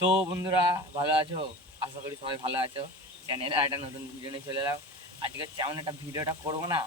তো বন্ধুরা ভালো আছো? আশা করি সবাই ভালো আছো। চ্যানেলে একটা নতুন ভিডিও নিয়ে চলে এলাম। আজকে তেমন একটা ভিডিওটা করবো না,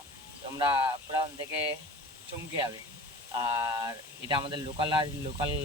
তোমরা পুরো দেখে চমকে যাবে। আর এটা আমাদের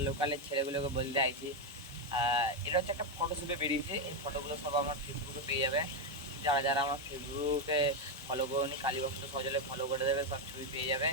লোকালের ছেলেগুলোকে বলতে চাইছি। এটা হচ্ছে একটা ফটোশ্যুটে বেরিয়েছে। এই ফটোগুলো সব আমার ফেসবুকে পেয়ে যাবে। যারা যারা আমার ফেসবুকে ফলো করোনি কালীভক্ত সজলে ফলো করে দেবে, সব ছবি পেয়ে যাবে।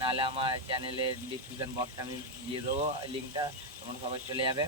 নাহলে আমার চ্যানেলের ডিসক্রিপশন বক্সে আমি দিয়ে দেবো লিঙ্কটা, তোমরা সবাই চলে যাবে।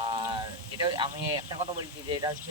আর এটা আমি একটা কথা বলছি যে এটা হচ্ছে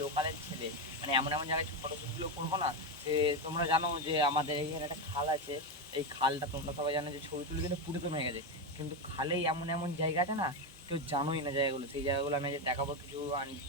লোকালের ছেলে, মানে এমন এমন জায়গায় ফটোশ্যুটগুলো করবো না। সে তোমরা জানো যে আমাদের এখানে একটা খাল আছে। এই খালটা তোমরা সবাই জানো যে ছবি তুলে কিন্তু পুরাতন হয়ে গেছে, কিন্তু খালেই এমন এমন জায়গা আছে না, কেউ জানোই না জায়গাগুলো। সেই জায়গাগুলো আমি দেখাবো, কিছু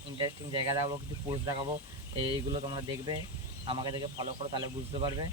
ইন্টারেস্টিং জায়গা দেখাবো, কিছু পোস্ট দেখাবো। এইগুলো তোমরা দেখবে, আমাকে দেখে ফলো করো, তাহলে বুঝতে পারবে।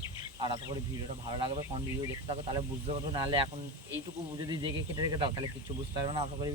আর আশা করি ভিডিওটা ভালো লাগবে, কন্টিনিউ দেখতে থাকো তাহলে বুঝতে পারবে। নাহলে এখন এইটুকু যদি দেখে কেটে রেখে দাও তাহলে কিছু বুঝতে পারবে না। আশা করি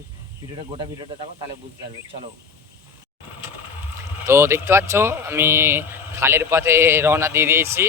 গোটা ভিডিওটা দেখো তাহলে বুঝতে পারবে। চলো, তো দেখতে পাচ্ছ আমি খালের পথে রওনা দিয়ে দিয়েছি।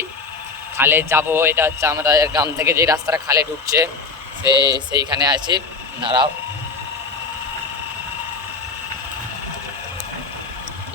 খালে যাব, এটা হচ্ছে আমাদের গ্রাম থেকে যে রাস্তাটা খালে ঢুকছে সেইখানে আছি। দাঁড়াও,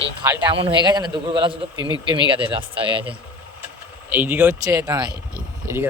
এই খালটা এমন হয়ে গেছে না, দুপুরবেলা শুধু প্রেমিকাদের রাস্তা হয়ে গেছে। এইদিকে হচ্ছে না, এদিকে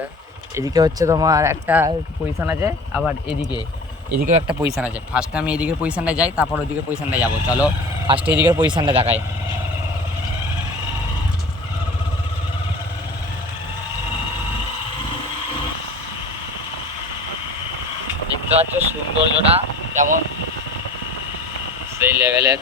এদিকে হচ্ছে তোমার একটা পজিশান আছে, আবার এদিকেও একটা পজিশান আছে। ফার্স্টে আমি এদিকের পজিশানটা যাই, তারপর ওইদিকের পজিশানটা যাবো। চলো ফার্স্টে এদিকের পজিশানটা দেখাই। দেখতে পাচ্ছ সৌন্দর্যটা কেমন, সেই লেভেলের।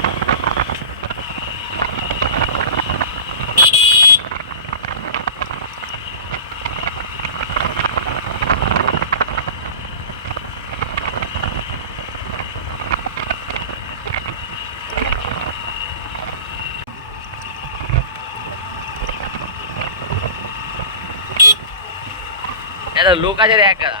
এটা লোক আছে এক গাদা।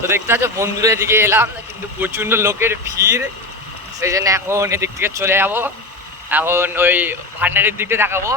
তো দেখতে পাচ্ছ বন্ধুরা এদিকে এলাম, কিন্তু প্রচণ্ড লোকের ভিড়, সেই জন্য এখন এদিক থেকে চলে যাবো। এখন ওই ভান্ডারের দিকটা দেখাবো,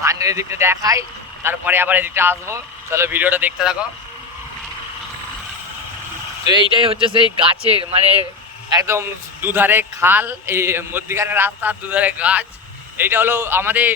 ভান্ডারের দিকটা দেখাই, তারপরে আবার এদিকটা আসবো। চলো ভিডিওটা দেখতে থাকো। তো এইটাই হচ্ছে সেই গাছের, মানে একদম দুধারে খাল, এই মধ্যিখানে রাস্তা, দুধারে গাছ। এইটা হলো আমাদের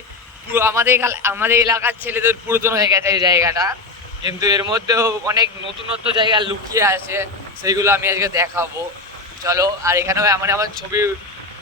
পুরো আমাদের এলাকার ছেলেদের পুরাতন হয়ে গেছে এই জায়গাটা, কিন্তু এর মধ্যেও অনেক নতুনত্ব জায়গা লুকিয়ে আছে, সেইগুলো আমি আজকে দেখাবো। চলো, আর এখানেও এমন এমন ছবি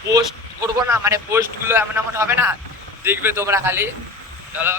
পোস্ট করবো না, মানে পোস্টগুলো এমন এমন হবে না, দেখবে তোমরা খালি। চলো,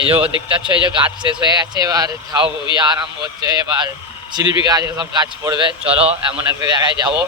এই যে দেখতে পাচ্ছ, এই যে গাছ শেষ হয়ে গেছে, এবার ঝাউ আরম্ভ হচ্ছে, এবার চিলিপি গাছ সব গাছ পড়বে। চলো এমন একটা জায়গায় যাবো,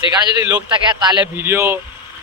সেখানে যদি লোক থাকে তাহলে ভিডিও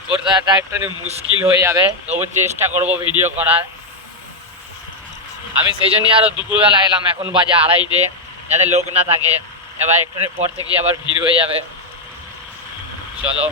করতে একটু মুশকিল হয়ে যাবে, তবু চেষ্টা করব ভিডিও করার। আমি সেই জন্যই আরও দুপুরবেলা এলাম, এখন বাজে 2:30, যাতে লোক না থাকে। এবার একটু পর থেকে আবার ভিড় হয়ে যাবে। চলো,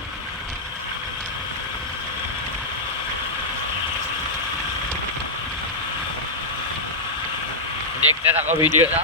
দেখতে থাকো ভিডিওটা,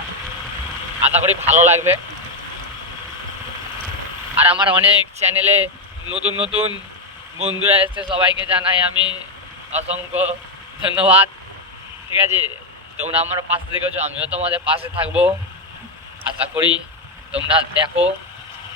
আশা করি ভালো লাগবে। আর আমার অনেক চ্যানেলে নতুন নতুন বন্ধুরা এসছে, সবাইকে জানাই আমি অসংখ্য ধন্যবাদ। ঠিক আছে, তোমরা আমার পাশে থেকেছো, আমিও তোমাদের পাশে থাকবো। আশা করি তোমরা দেখো,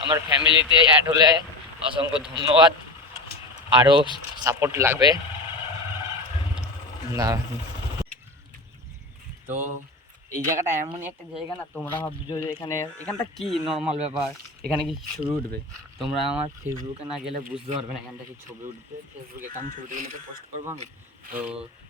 আমার ফ্যামিলিতে অ্যাড হলে অসংখ্য ধন্যবাদ, আরও সাপোর্ট লাগবে না। তো এই জায়গাটা এমনই একটা জায়গা না, তোমরা ভাবছো যে এখানটা কি নর্মাল ব্যাপার, এখানে কি ছবি উঠবে। তোমরা আমার ফেসবুকে না গেলে বুঝতে পারবে না এখানটা কি ছবি উঠবে। ফেসবুকে কারণ ছবিগুলোকে পোস্ট করবো আমি, তো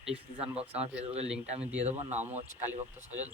ডিসক্রিপশন বক্সে আমার ফেসবুকের লিঙ্কটা আমি দিয়ে দেবো। নামও হচ্ছে কালীভক্ত সজল,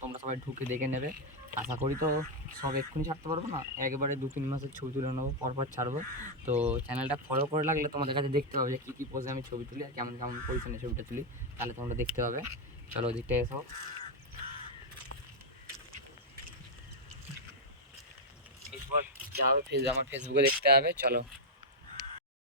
তোমরা সবাই ঢুকে দেখে নেবে। আশা করি তো সব এক্ষুনি ছাড়তে পারবো না, একবারে 2-3 মাসের ছবি তুলে নেবো, পরপর ছাড়বো। তো চ্যানেলটা ফলো করে লাগলে তোমাদের কাছে দেখতে পাবে যে কী কী পোজে আমি ছবি তুলি আর কেমন কেমন পজিশনে ছবিটা তুলি, তাহলে তোমরা দেখতে পাবে। চলো ওদিকটা এসো। এরপর যা হবে আমার ফেসবুকে দেখতে হবে। চলো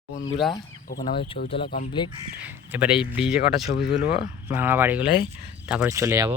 বন্ধুরা, ওখানে আমাদের ছবি তোলা কমপ্লিট। এবার এই ব্রিজে কটা ছবি তুলবো ভাঙা বাড়িগুলোয়, তারপরে চলে যাব।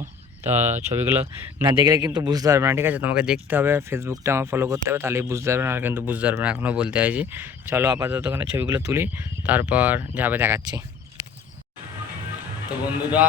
তো ছবিগুলো না দেখলে কিন্তু বুঝতে পারবে না, ঠিক আছে? তোমাকে দেখতে হবে, ফেসবুকটা আমার ফলো করতে হবে, তাহলেই বুঝতে পারবে না, আর কিন্তু বুঝতে পারবে না, এখনও বলতে চাইছি। চলো আপাতত ওখানে ছবিগুলো তুলি, তারপর যাবে দেখাচ্ছি। তো বন্ধুরা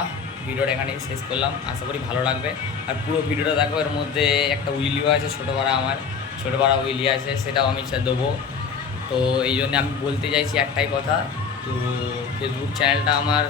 ভিডিওটা এখানেই শেষ করলাম, আশা করি ভালো লাগবে। আর পুরো ভিডিওটা দেখো, এর মধ্যে একটা উইলিও আছে, ছোটো পাড়া আমার ছোটো পাড়া উইলি আছে, সেটাও আমি দেবো। তো এই জন্য আমি বলতে চাইছি একটাই কথা, তো ফেসবুক চ্যানেলটা আমার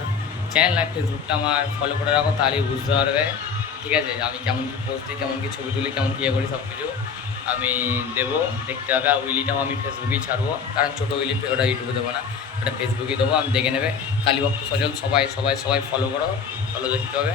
চ্যানেল আর ফেসবুকটা আমার ফলো করে রাখো, তাহলেই বুঝতে পারবে, ঠিক আছে, আমি কেমন কী পোস্ট দিই, কেমন কী ছবি তুলি, কেমন কী করি, সব কিছু আমি দেবো, দেখতে হবে। আর উইলিটাও আমি ফেসবুকেই ছাড়বো, কারণ ছোটো উইলি ওটা ইউটিউবে দেবো না, ওটা ফেসবুকেই দেবো, আমি দেখে নেবে। কালীভক্ত সজল সবাই সবাই সবাই ফলো করো, ফলো দেখতে হবে।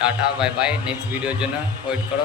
টাটা বাই বাই, নেক্সট ভিডিওর জন্য ওয়েট করো,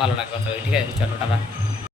ভালো লাগবে, ঠিক আছে, চলো টাটা।